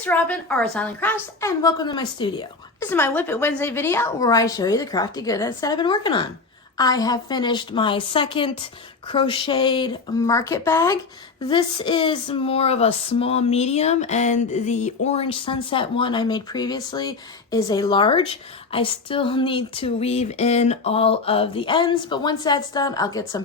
It's Robin, Arts Island Crafts, and welcome to my studio. This is my Whip It Wednesday video where I show you the crafty goodness that I've been working on. I have finished my second crocheted market bag. This is more of a small medium, and the orange sunset one I made previously is a large. I still need to weave in all of the ends, but once that's done, I'll get some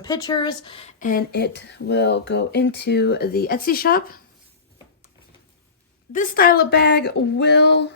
pictures and it will go into the Etsy shop. This style of bag will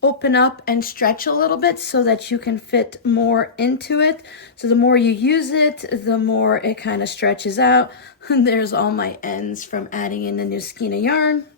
open up and stretch a little bit so that you can fit more into it. So the more you use it, the more it kind of stretches out. There's all my ends from adding in the new skein of yarn.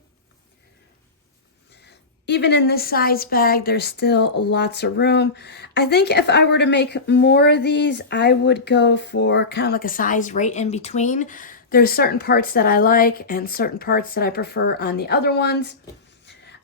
Even in this size bag, there's still lots of room. I think if I were to make more of these, I would go for kind of like a size right in between. There's certain parts that I like and certain parts that I prefer on the other ones.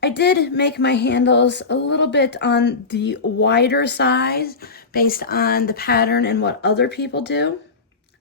I did make my handles a little bit on the wider size based on the pattern and what other people do.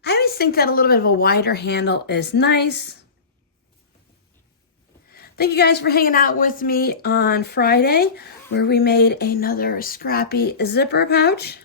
I always think that a little bit of a wider handle is nice. Thank you guys for hanging out with me on Friday, where we made another scrappy zipper pouch.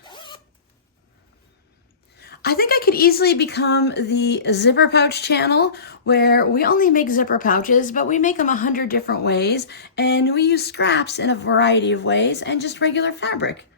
I think I could easily become the zipper pouch channel where we only make zipper pouches, but we make them 100 different ways, and we use scraps in a variety of ways and just regular fabric.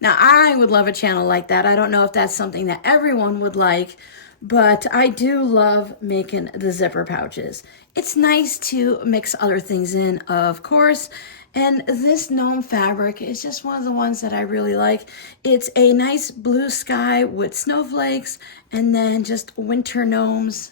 Now, I would love a channel like that. I don't know if that's something that everyone would like, but I do love making the zipper pouches. It's nice to mix other things in, of course. And this gnome fabric is just one of the ones that I really like. It's a nice blue sky with snowflakes and then just winter gnomes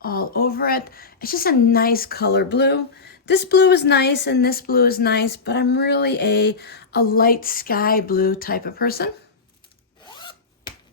all over it. It's just a nice color blue. This blue is nice and this blue is nice, but I'm really a light sky blue type of person.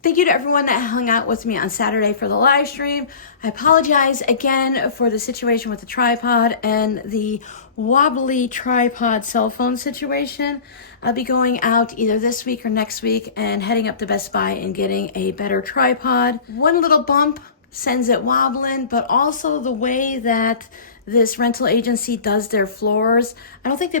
Thank you to everyone that hung out with me on Saturday for the live stream. I apologize again for the situation with the tripod and the wobbly tripod cell phone situation. I'll be going out either this week or next week and heading up to Best Buy and getting a better tripod. One little bump sends it wobbling, but also the way that this rental agency does their floors, I don't think they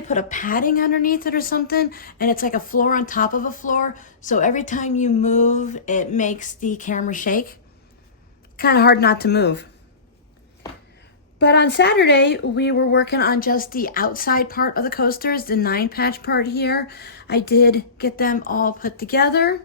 put a padding underneath it or something, and it's like a floor on top of a floor, so every time you move it makes the camera shake. Kind of hard not to move. But on Saturday we were working on just the outside part of the coasters, the 9-patch part here. I did get them all put together.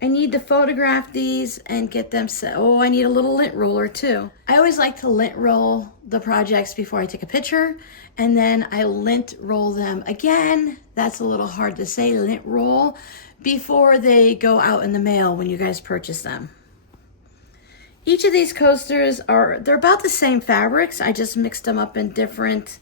I need to photograph these and get them set. Oh, I need a little lint roller too. I always like to lint roll the projects before I take a picture, and then I lint roll them again. That's a little hard to say, lint roll, before they go out in the mail when you guys purchase them. Each of these coasters they're about the same fabrics. I just mixed them up in different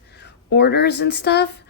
orders and stuff.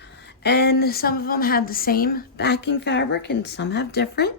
And some of them have the same backing fabric and some have different.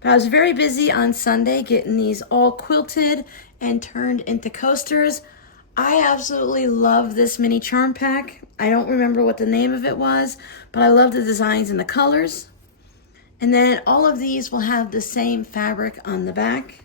But I was very busy on Sunday getting these all quilted and turned into coasters. I absolutely love this mini charm pack. I don't remember what the name of it was, but I love the designs and the colors. And then all of these will have the same fabric on the back.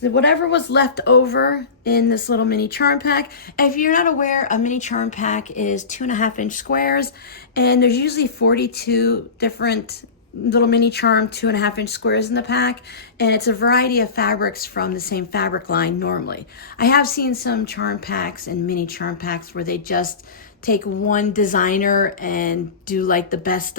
So whatever was left over in this little mini charm pack. If you're not aware, a mini charm pack is 2.5-inch squares, and there's usually 42 different little mini charm 2.5-inch squares in the pack, and it's a variety of fabrics from the same fabric line normally. I have seen some charm packs and mini charm packs where they just take one designer and do like the best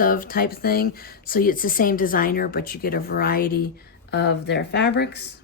of type thing. So it's the same designer, but you get a variety of their fabrics.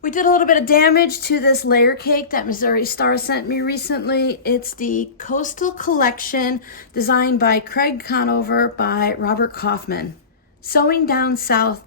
We did a little bit of damage to this layer cake that Missouri Star sent me recently. It's the Coastal Collection designed by Craig Conover by Robert Kaufman. Sewing Down South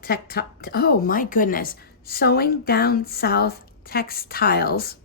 Sewing Down South Textiles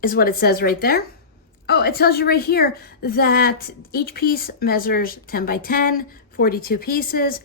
is what it says right there. Oh, it tells you right here that each piece measures 10 by 10, 42 pieces,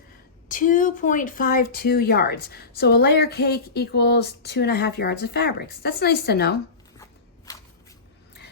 2.52 yards. So a layer cake equals 2.5 yards of fabrics. That's nice to know.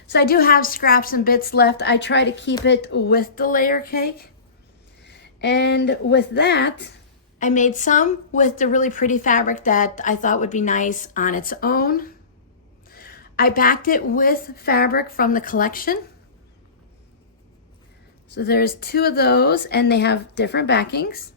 So I do have scraps and bits left. I try to keep it with the layer cake. And with that, I made some with the really pretty fabric that I thought would be nice on its own. I backed it with fabric from the collection. So there's 2 of those, and they have different backings.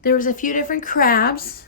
There was a few different crabs.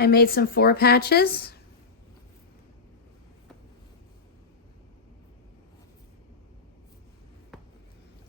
I made some 4 patches.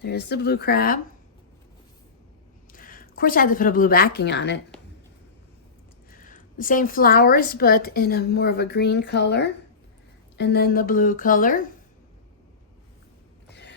There's the blue crab. Of course, I had to put a blue backing on it. The same flowers, but in a more of a green color. And then the blue color.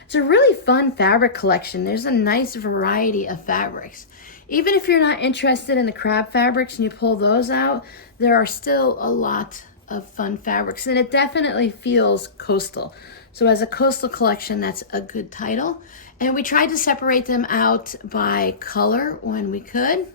It's a really fun fabric collection. There's a nice variety of fabrics. Even if you're not interested in the crab fabrics and you pull those out, there are still a lot of fun fabrics. And it definitely feels coastal. So as a coastal collection, that's a good title. And we tried to separate them out by color when we could.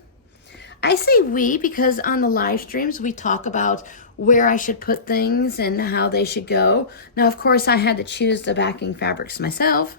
I say we because on the live streams, we talk about where I should put things and how they should go. Now, of course, I had to choose the backing fabrics myself.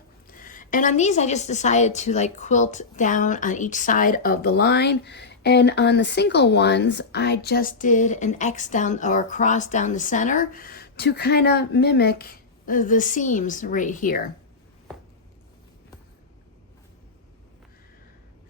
And on these, I just decided to like quilt down on each side of the line. And on the single ones, I just did an X down or a cross down the center to kind of mimic the seams right here.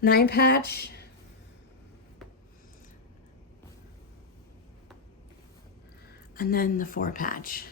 9 patch. And then the 4 patch.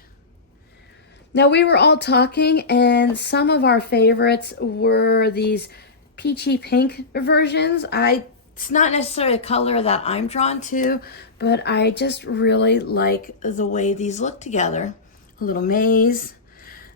Now we were all talking and some of our favorites were these peachy pink versions. It's not necessarily a color that I'm drawn to, but I just really like the way these look together. A little maze.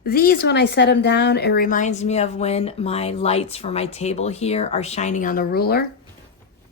These, when I set them down, it reminds me of when my lights for my table here are shining on the ruler.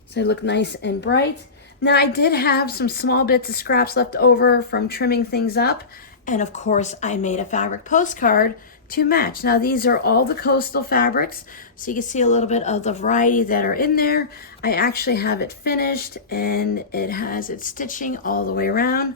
So they look nice and bright. Now I did have some small bits of scraps left over from trimming things up. And of course I made a fabric postcard to match. Now these are all the coastal fabrics. So you can see a little bit of the variety that are in there. I actually have it finished and it has its stitching all the way around.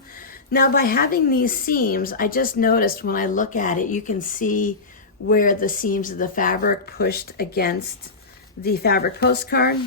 Now by having these seams, I just noticed when I look at it, you can see where the seams of the fabric pushed against the fabric postcard.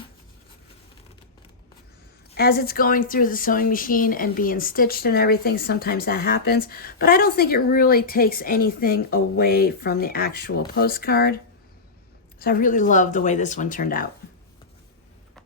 As it's going through the sewing machine and being stitched and everything, sometimes that happens. But I don't think it really takes anything away from the actual postcard. So I really love the way this one turned out.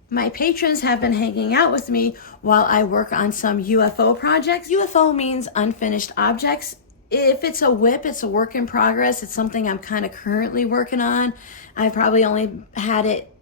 My patrons have been hanging out with me while I work on some UFO projects. UFO means unfinished objects. If it's a WIP, it's a work in progress. It's something I'm kind of currently working on. I probably only had it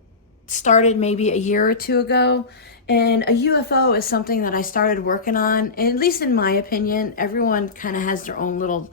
started maybe a year or 2 ago. And a UFO is something that I started working on, and at least in my opinion, everyone kind of has their own little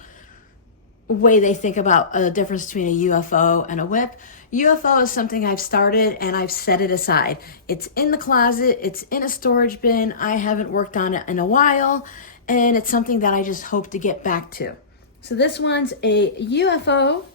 way they think about the difference between a UFO and a WIP. UFO is something I've started and I've set it aside. It's in the closet, it's in a storage bin, I haven't worked on it in a while, and it's something that I just hope to get back to. So this one's a UFO.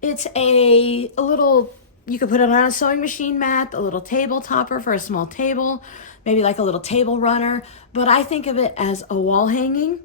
It's a little, you could put it on a sewing machine mat, a little table topper for a small table, maybe like a little table runner, but I think of it as a wall hanging,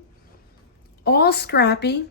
all scrappy.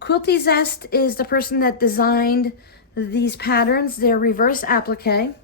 Quilty Zest is the person that designed these patterns. They're reverse applique.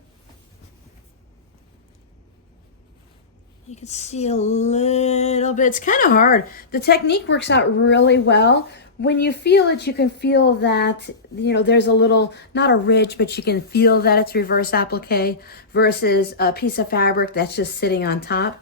You can see a little bit, it's kind of hard. The technique works out really well. When you feel it, you can feel that, you know, there's a little, not a ridge, but you can feel that it's reverse applique versus a piece of fabric that's just sitting on top.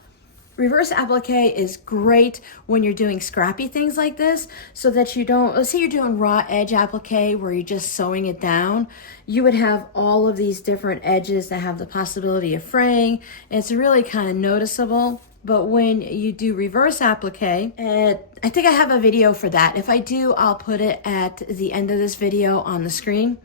Reverse applique is great when you're doing scrappy things like this, so that you don't, let's say you're doing raw edge applique where you're just sewing it down, you would have all of these different edges that have the possibility of fraying. It's really kind of noticeable. But when you do reverse applique, I think I have a video for that. If I do, I'll put it at the end of this video on the screen.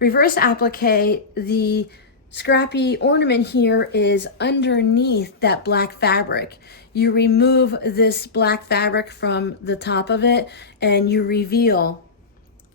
Reverse applique, the scrappy ornament here is underneath that black fabric. You remove this black fabric from the top of it and you reveal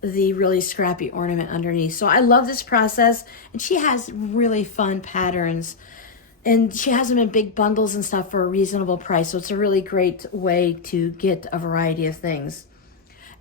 the really scrappy ornament underneath. So I love this process, and she has really fun patterns. And she has them in big bundles and stuff for a reasonable price. So it's a really great way to get a variety of things.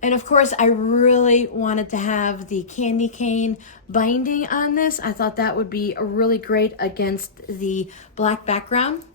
And of course, I really wanted to have the candy cane binding on this. I thought that would be really great against the black background.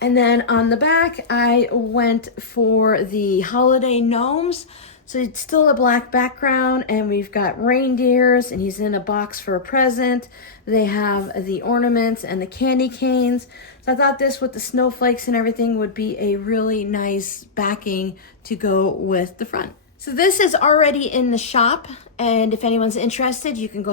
And then on the back, I went for the holiday gnomes. So it's still a black background, and we've got reindeers, and he's in a box for a present. They have the ornaments and the candy canes. So I thought this with the snowflakes and everything would be a really nice backing to go with the front. So this is already in the shop, and if anyone's interested, you can go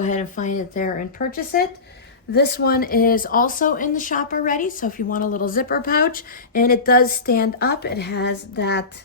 ahead and find it there and purchase it. This one is also in the shop already, so if you want a little zipper pouch, and it does stand up, it has that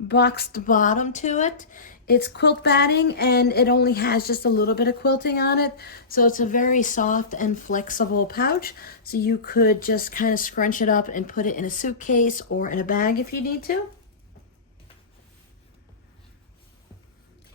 boxed bottom to it. It's quilt batting, and it only has just a little bit of quilting on it, so it's a very soft and flexible pouch, so you could just kind of scrunch it up and put it in a suitcase or in a bag if you need to.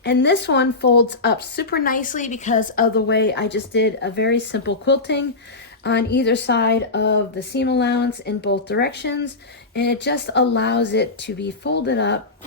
And this one folds up super nicely because of the way I just did a very simple quilting on either side of the seam allowance in both directions, and it just allows it to be folded up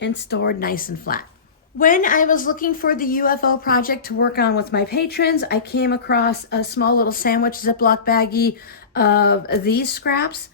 and stored nice and flat. When I was looking for the UFO project to work on with my patrons, I came across a small little sandwich Ziploc baggie of these scraps.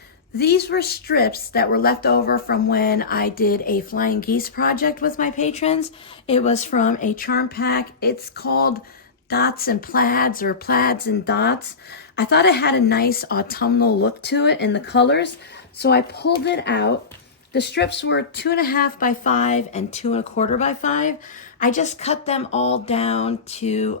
These were strips that were left over from when I did a flying geese project with my patrons. It was from a charm pack. It's called Dots and Plaids, or Plaids and Dots. I thought it had a nice autumnal look to it in the colors, so I pulled it out. The strips were 2.5 by 5 and 2.25 by 5. I just cut them all down to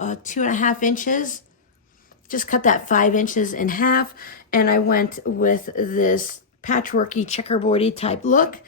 2.5 inches. Just cut that 5 inches in half, and I went with this patchworky, checkerboardy type look.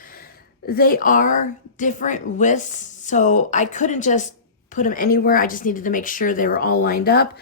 They are different widths, so I couldn't just put them anywhere. I just needed to make sure they were all lined up.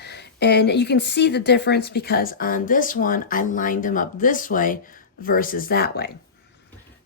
And you can see the difference because on this one, I lined them up this way versus that way.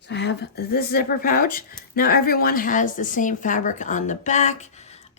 So I have this zipper pouch. Now everyone has the same fabric on the back.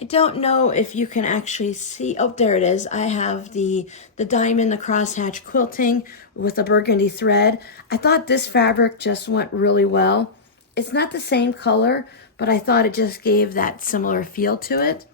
I don't know if you can actually see. Oh, there it is. I have the diamond, the crosshatch quilting with a burgundy thread. I thought this fabric just went really well. It's not the same color, but I thought it just gave that similar feel to it.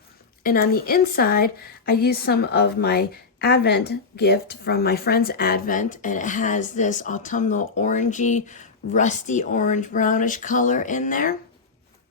And on the inside, I used some of my Advent gift from my friend's Advent, and it has this autumnal orangey, rusty orange brownish color in there.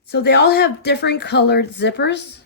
So they all have different colored zippers.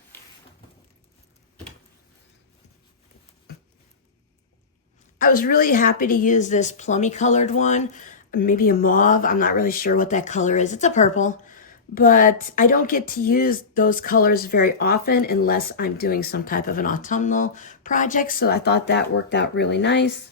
I was really happy to use this plummy colored one, maybe a mauve. I'm not really sure what that color is. It's a purple, but I don't get to use those colors very often unless I'm doing some type of an autumnal project. So I thought that worked out really nice.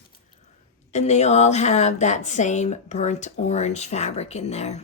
And they all have that same burnt orange fabric in there.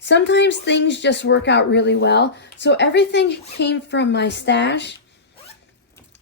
Sometimes things just work out really well. So everything came from my stash.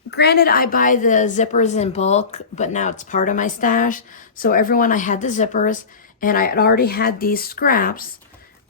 Granted, I buy the zippers in bulk, but now it's part of my stash. So everyone, I had the zippers, and I had already had these scraps.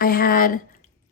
I had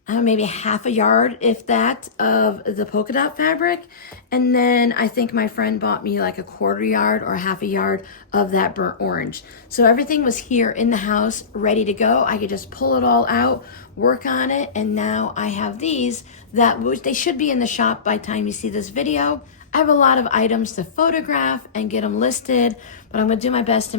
maybe half a yard, if that, of the polka dot fabric. And then I think my friend bought me like a 1/4 yard or half a yard of that burnt orange. So everything was here in the house, ready to go. I could just pull it all out, work on it, and now I have these that they should be in the shop by the time you see this video. I have a lot of items to photograph and get them listed, but I'm going to do my best to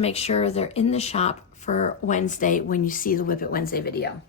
make sure they're in the shop for Wednesday when you see the Whip It Wednesday video.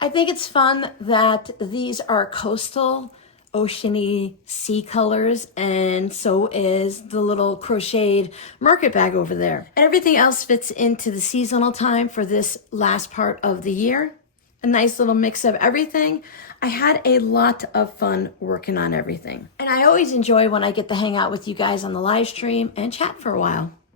I think it's fun that these are coastal, oceany sea colors, and so is the little crocheted market bag over there. And everything else fits into the seasonal time for this last part of the year. A nice little mix of everything. I had a lot of fun working on everything. And I always enjoy when I get to hang out with you guys on the live stream and chat for a while.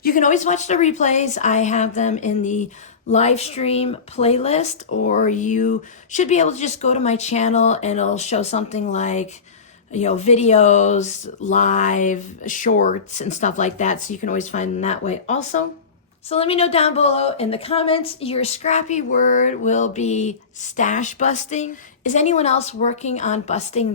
You can always watch the replays. I have them in the live stream playlist, or you should be able to just go to my channel and it'll show something like, videos, live, shorts, and stuff like that. So you can always find them that way also. So let me know down below in the comments, your scrappy word will be stash busting. Is anyone else working on busting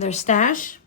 their stash?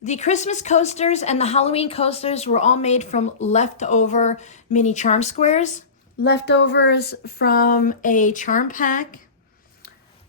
The Christmas coasters and the Halloween coasters were all made from leftover mini charm squares, leftovers from a charm pack,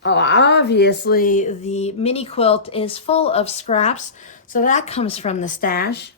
Oh, obviously the mini quilt is full of scraps, so that comes from the stash.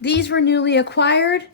These were newly acquired.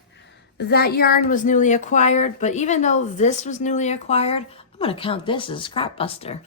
That yarn was newly acquired, but even though this was newly acquired, I'm going to count this as a scrap buster.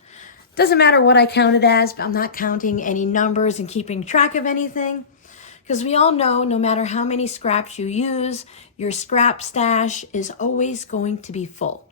Doesn't matter what I count it as, but I'm not counting any numbers and keeping track of anything. Because we all know no matter how many scraps you use, your scrap stash is always going to be full.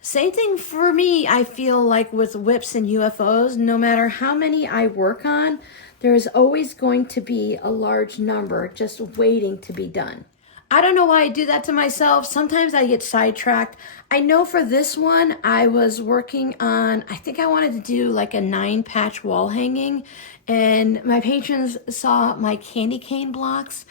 Same thing for me, I feel like with whips and UFOs, no matter how many I work on, there is always going to be a large number just waiting to be done. I don't know why I do that to myself. Sometimes I get sidetracked. I know for this one, I was working on, I think I wanted to do like a 9-patch wall hanging, and my patrons saw my candy cane blocks,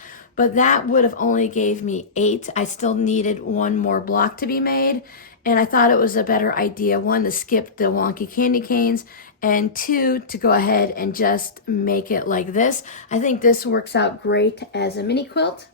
but that would have only gave me 8. I still needed 1 more block to be made, and I thought it was a better idea, 1, to skip the wonky candy canes, and 2, to go ahead and just make it like this. I think this works out great as a mini quilt.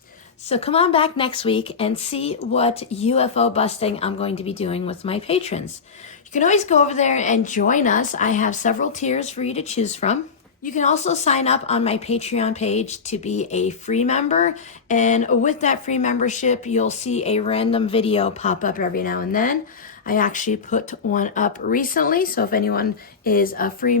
So come on back next week and see what UFO busting I'm going to be doing with my patrons. You can always go over there and join us. I have several tiers for you to choose from. You can also sign up on my Patreon page to be a free member. And with that free membership, you'll see a random video pop up every now and then. I actually put one up recently. So if anyone is a free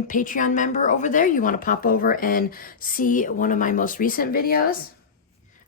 Patreon member over there, you want to pop over and see one of my most recent videos.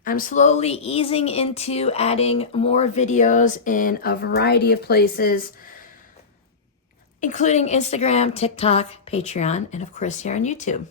I'm slowly easing into adding more videos in a variety of places, including Instagram, TikTok, Patreon, and of course here on YouTube.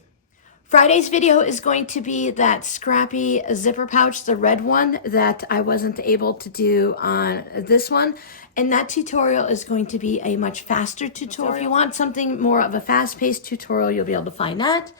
Friday's video is going to be that scrappy zipper pouch, the red one that I wasn't able to do on this one. And that tutorial is going to be a much faster tutorial. So if you want something more of a fast-paced tutorial, you'll be able to find that.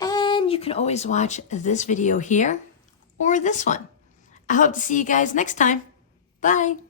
And you can always watch this video here or this one. I hope to see you guys next time. Bye.